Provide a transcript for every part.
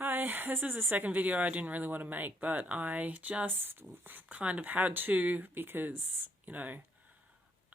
Hi, this is the second video I didn't really want to make, but I just kind of had to because,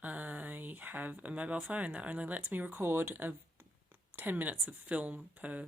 I have a mobile phone that only lets me record 10 minutes of film per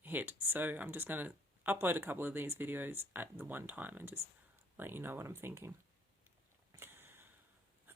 hit. So I'm just going to upload a couple of these videos at the one time and just let you know what I'm thinking.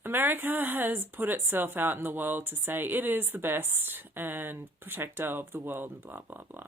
America has put itself out in the world to say it is the best and protector of the world and blah, blah, blah.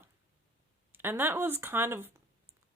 And that was kind of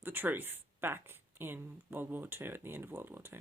the truth back in World War II, at the end of World War II.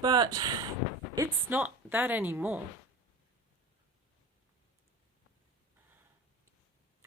But it's not that anymore.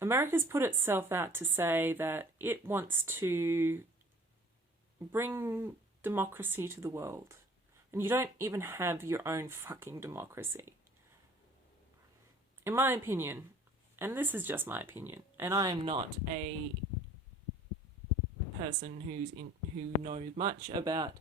America's put itself out to say that it wants to bring democracy to the world. And you don't even have your own fucking democracy. In my opinion, and this is just my opinion, and I am not a person who knows much about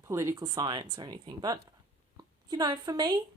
political science or anything, but for me,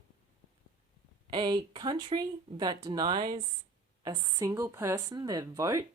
a country that denies a single person their vote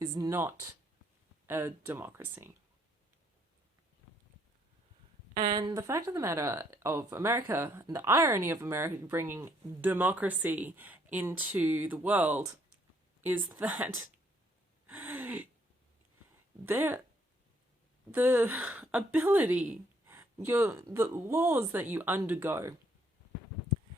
is not a democracy. And the fact of the matter of America, and the irony of America bringing democracy into the world, is that the ability, the laws that you undergo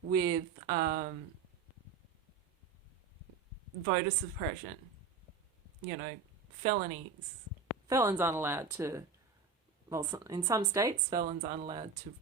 with voter suppression, felonies. Felons aren't allowed to, well, in some states, felons aren't allowed to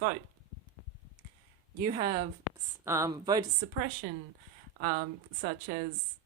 vote. You have voter suppression, such as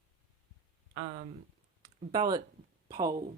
ballot poll,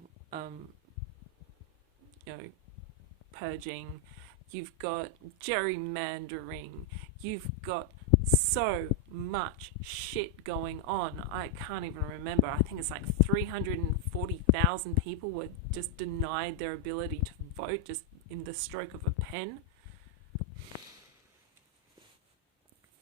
purging. You've got gerrymandering. You've got so much shit going on. I can't even remember. I think it's like 340,000 people were just denied their ability to vote just in the stroke of a pen.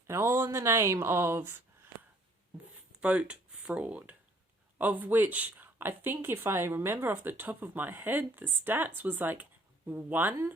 And all in the name of vote fraud, of which I think, if I remember off the top of my head, the stats was like one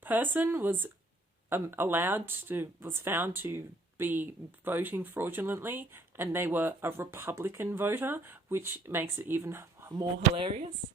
person was found to be voting fraudulently, and they were a Republican voter, which makes it even more hilarious.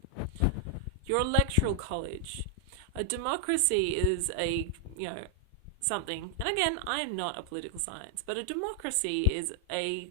Your electoral college. A democracy is something, and again, I am not a political science, but a democracy is a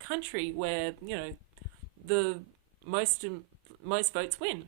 country where, the most votes win.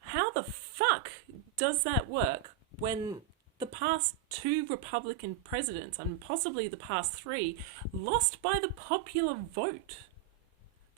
How the fuck does that work when the past two Republican presidents, and possibly the past three, lost by the popular vote?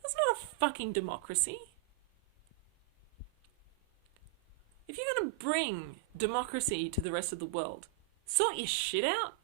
That's not a fucking democracy. If you're going to bring democracy to the rest of the world, sort your shit out.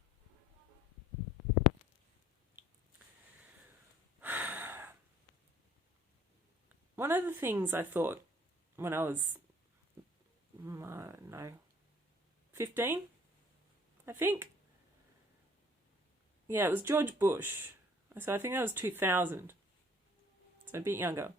One of the things I thought when I was, 15, I think. Yeah, it was George Bush. So I think that was 2000. So a bit younger.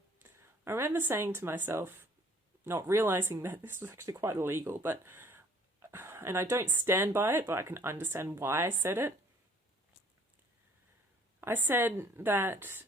I remember saying to myself, not realizing that this was actually quite illegal, and I don't stand by it, but I can understand why I said it. I said that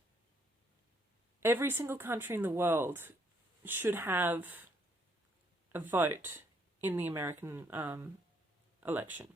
every single country in the world should have a vote in the American election.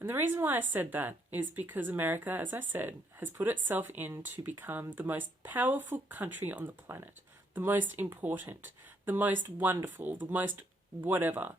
And the reason why I said that is because America, as I said, has put itself in to become the most powerful country on the planet, the most important, the most wonderful, the most whatever,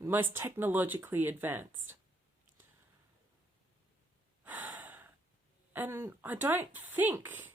most technologically advanced. And I don't think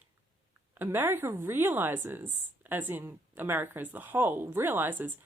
America realizes, as in America as the whole, realizes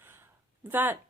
that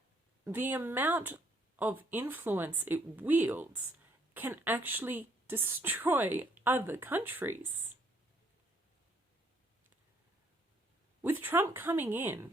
the amount of influence it wields can actually destroy other countries. With Trump coming in,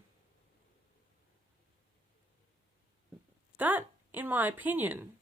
that, in my opinion,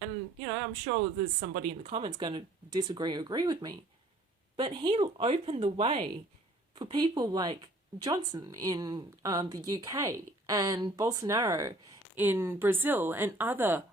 and I'm sure there's somebody in the comments going to disagree or agree with me, But he opened the way for people like Johnson in the UK and Bolsonaro in Brazil and other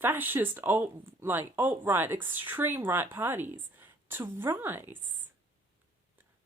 fascist alt-right, extreme right parties to rise.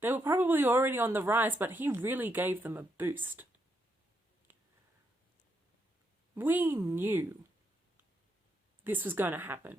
They were probably already on the rise, but he really gave them a boost. We knew this was going to happen.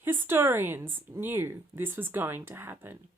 Historians knew this was going to happen.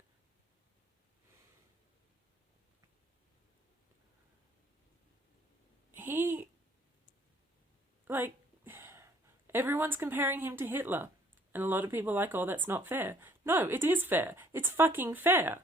Everyone's comparing him to Hitler. And a lot of people are like, oh, that's not fair. No, it is fair. It's fucking fair.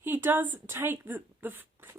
He does take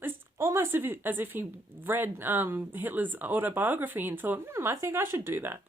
it's almost as if he read Hitler's autobiography and thought, I think I should do that.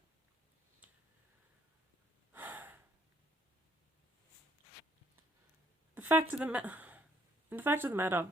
The fact of the matter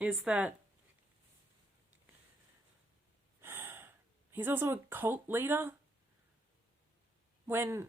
is that he's also a cult leader. When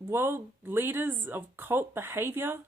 world leaders of cult behavior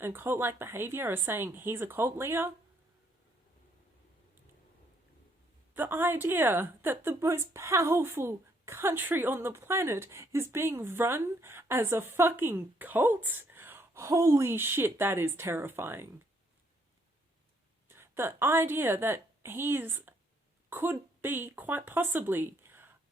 and cult-like behavior are saying he's a cult leader, the idea that the most powerful country on the planet is being run as a fucking cult, holy shit, that is terrifying. The idea that could be quite possibly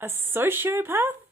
a sociopath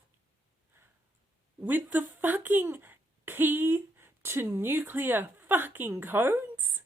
with the fucking key to nuclear fucking codes?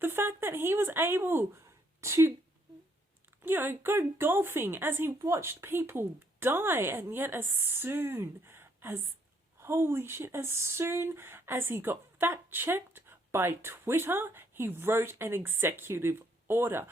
The fact that he was able to, go golfing as he watched people die, and yet as soon as he got fact-checked by Twitter, he wrote an executive order.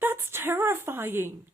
That's terrifying.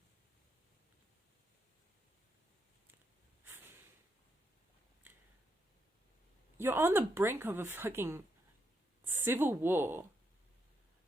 You're on the brink of a fucking civil war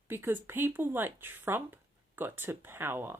because people like Trump got to power.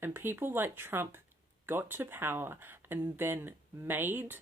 And people like Trump got to power and then made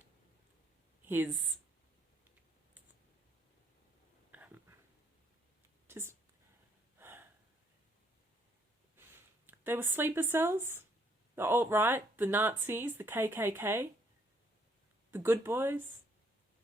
his they were sleeper cells. The alt-right, the Nazis, the KKK, the good boys.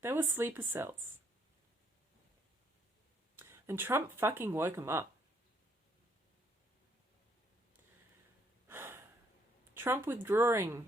They were sleeper cells. And Trump fucking woke them up. Trump withdrawing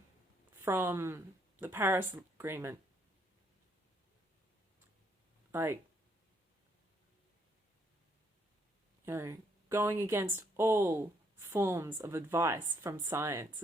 from the Paris Agreement. Going against all forms of advice from science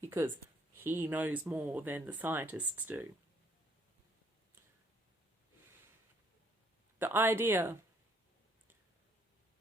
because he knows more than the scientists do. The idea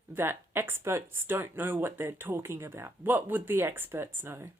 that experts don't know what they're talking about. What would the experts know?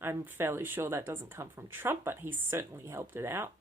I'm fairly sure that doesn't come from Trump, but he certainly helped it out.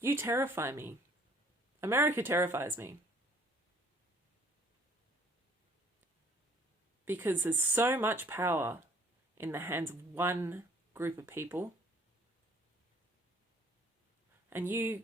You terrify me. America terrifies me. Because there's so much power in the hands of one group of people. And you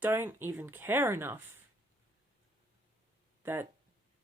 don't even care enough that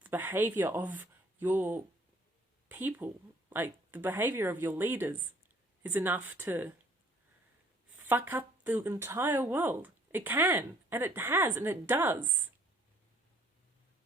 the behavior of your people, like the behavior of your leaders, is enough to fuck up the entire world. It can, and it has, and it does.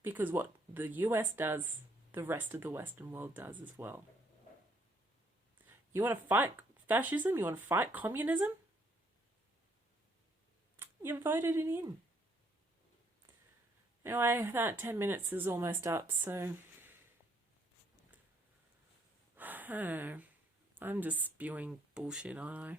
Because what the US does, the rest of the Western world does as well. You want to fight fascism? You want to fight communism? You voted it in. Anyway, that 10 minutes is almost up, so I'm just spewing bullshit, aren't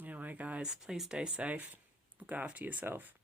I? Anyway, guys, please stay safe. Look after yourself.